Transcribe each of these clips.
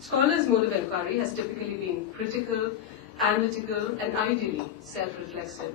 Scholars' mode of inquiry has typically been critical, analytical, and ideally self-reflexive.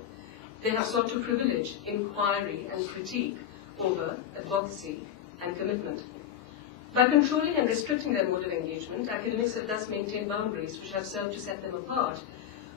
They have sought to privilege inquiry and critique over advocacy and commitment. By controlling and restricting their mode of engagement, academics have thus maintained boundaries which have served to set them apart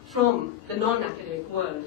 from the non-academic world.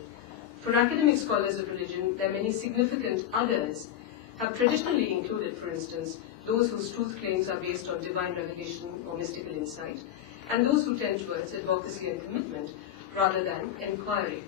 For academic scholars of religion, their many significant others have traditionally included, for instance, those whose truth claims are based on divine revelation or mystical insight, and those who tend towards advocacy and commitment rather than inquiry.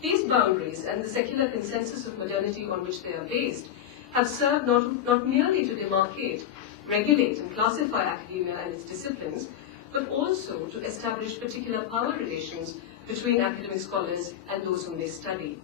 These boundaries and the secular consensus of modernity on which they are based have served not merely to demarcate, regulate, and classify academia and its disciplines, but also to establish particular power relations between academic scholars and those whom they study.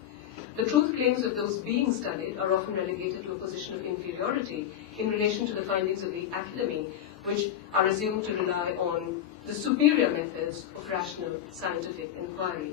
The truth claims of those being studied are often relegated to a position of inferiority in relation to the findings of the academy, which are assumed to rely on the superior methods of rational scientific inquiry.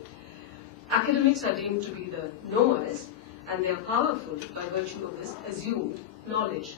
Academics are deemed to be the knowers, and they are powerful by virtue of this assumed knowledge.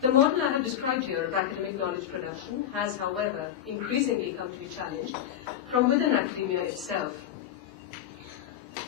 The model I have described here of academic knowledge production has, however, increasingly come to be challenged from within academia itself.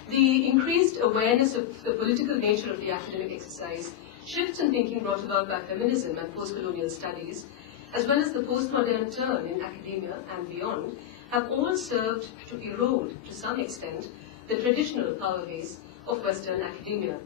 The increased awareness of the political nature of the academic exercise, shifts in thinking brought about by feminism and post-colonial studies, as well as the postmodern turn in academia and beyond, have all served to erode, to some extent, the traditional power base of Western academia.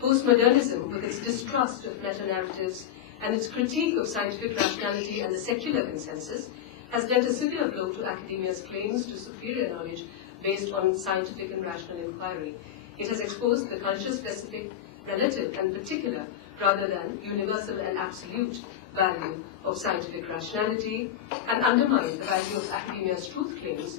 Postmodernism, with its distrust of meta-narratives and its critique of scientific rationality and the secular consensus, has dealt a severe blow to academia's claims to superior knowledge based on scientific and rational inquiry. It has exposed the culture-specific, relative, and particular, rather than universal and absolute value of scientific rationality, and undermined the value of academia's truth claims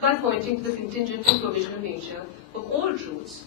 by pointing to the contingent and provisional nature of all truths,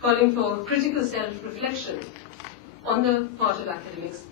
calling for critical self-reflection on the part of academics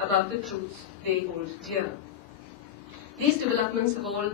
about the truths they hold dear. These developments have all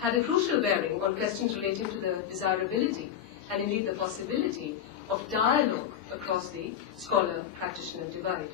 had a crucial bearing on questions relating to the desirability and indeed the possibility of dialogue across the scholar-practitioner divide.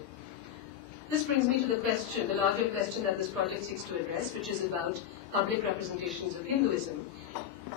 This brings me to the question, the larger question that this project seeks to address, which is about public representations of Hinduism,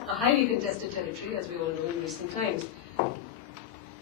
a highly contested territory, as we all know, in recent times.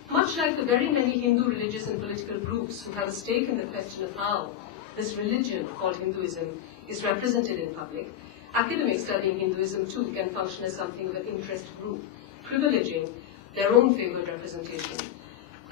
Much like the very many Hindu religious and political groups who have a stake in the question of how this religion called Hinduism is represented in public, academics studying Hinduism too can function as something of an interest group, privileging their own favored representation.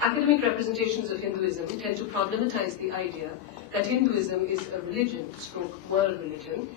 Academic representations of Hinduism tend to problematize the idea that Hinduism is a religion, stroke world religion,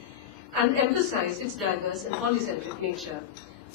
and emphasize its diverse and polycentric nature.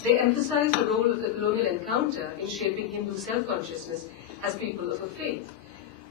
They emphasize the role of the colonial encounter in shaping Hindu self-consciousness as people of a faith.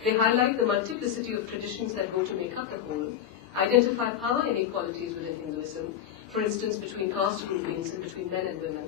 They highlight the multiplicity of traditions that go to make up the whole, identify power inequalities within Hinduism, for instance between caste groupings and between men and women,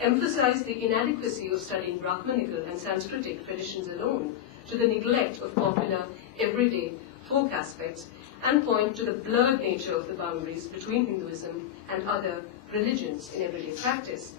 emphasize the inadequacy of studying Brahmanical and Sanskritic traditions alone to the neglect of popular, everyday folk aspects, and point to the blurred nature of the boundaries between Hinduism and other religions in everyday practice.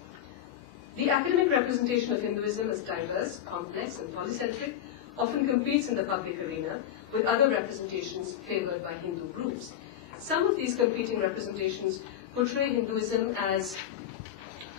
The academic representation of Hinduism as diverse, complex, and polycentric often competes in the public arena with other representations favored by Hindu groups. Some of these competing representations portray Hinduism as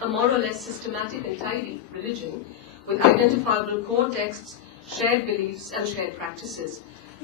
a more or less systematic and tidy religion with identifiable core texts, shared beliefs, and shared practices.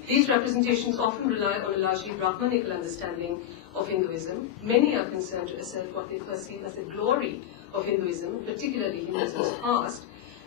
These representations often rely on a largely Brahmanical understanding of Hinduism. Many are concerned to assert what they perceive as the glory of Hinduism, particularly Hinduism's past,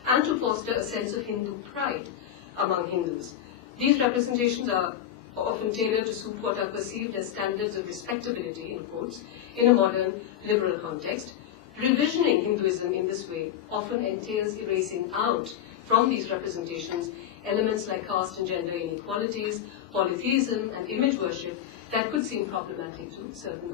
and to foster a sense of Hindu pride among Hindus. These representations are often tailored to suit what are perceived as standards of respectability, in quotes, in a modern liberal context. Revisioning Hinduism in this way often entails erasing out from these representations elements like caste and gender inequalities, polytheism, and image worship that could seem problematic to certain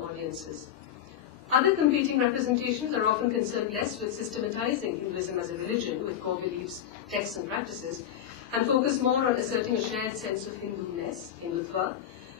audiences. Other competing representations are often concerned less with systematizing Hinduism as a religion with core beliefs, texts, and practices, and focus more on asserting a shared sense of Hinduness, Hindutva,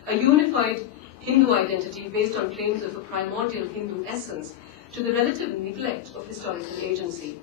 a unified Hindu identity based on claims of a primordial Hindu essence to the relative neglect of historical agency.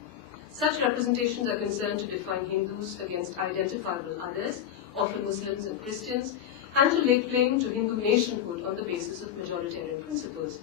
Such representations are concerned to define Hindus against identifiable others, often Muslims and Christians, and to lay claim to Hindu nationhood on the basis of majoritarian principles.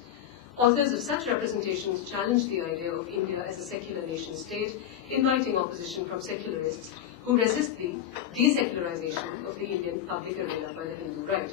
Authors of such representations challenge the idea of India as a secular nation-state, inviting opposition from secularists who resist the desecularization of the Indian public arena by the Hindu right.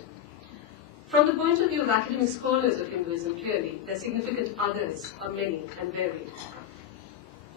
From the point of view of academic scholars of Hinduism, clearly, their significant others are many and varied.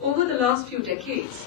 Over the last few decades,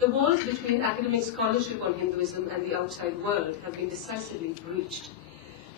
the walls between academic scholarship on Hinduism and the outside world have been decisively breached.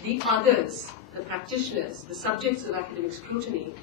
The others, the practitioners, the subjects of academic scrutiny,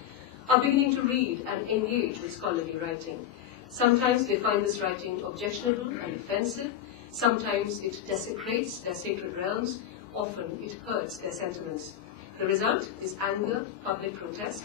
are beginning to read and engage with scholarly writing. Sometimes they find this writing objectionable and offensive. Sometimes it desecrates their sacred realms. Often it hurts their sentiments. The result is anger, public protest,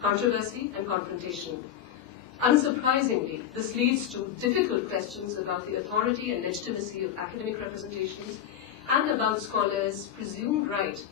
controversy, and confrontation. Unsurprisingly, this leads to difficult questions about the authority and legitimacy of academic representations and about scholars' presumed right